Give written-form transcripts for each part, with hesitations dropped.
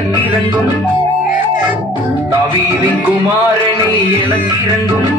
எனக்கு இறங்கும். தாவீதின் குமாரனே எனக்கு இறங்கும்.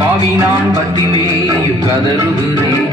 பாவி நான் பத்திமேயும் கதறுகிறேன்.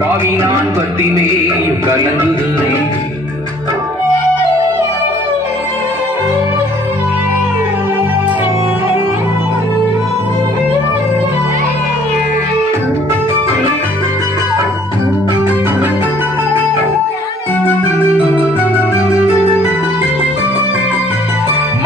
பாவி நான் பத்திமேயும் கலங்குகிறேன்.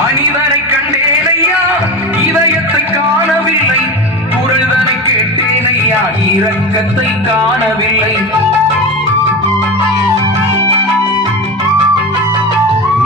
மனிதனை கண்டேனையா, இதயத்தை காணவில்லை. குரல்தனை கேட்டேனையா, இரக்கத்தை காணவில்லை.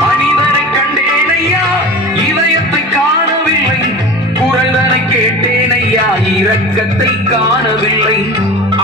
மனிதனை கண்டேனையா, இதயத்தை காணவில்லை. குரல்தனை கேட்டேனையா, இரக்கத்தை காணவில்லை.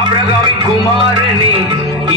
ஆபிரகாமின் குமாரனே,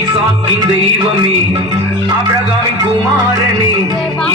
ஈசாக்கின் தெய்வமே. ஆபிரகாமின் குமாரனே,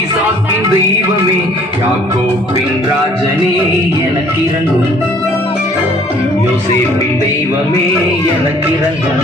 ஈசாக்கின் தெய்வமே. யாக்கோபின் ராஜனே எனக்கு இறங்கும். யோசேப்பின் தெய்வமே எனக்கு இறங்கும்.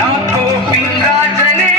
யாக்கோபின் ராஜனே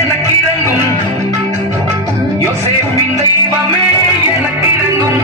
எனக்கு இறங்கும். யோசேப்பின் தெய்வமே எனக்கு இறங்கும்.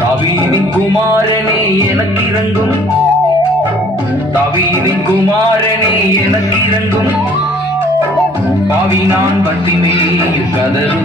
தாவீதின் குமாரனே எனக்கு இறங்கும். தாவீதின் குமாரனே எனக்கு இறங்கும். பாவி நான் பத்திமேயும் கதறுகிறேன்.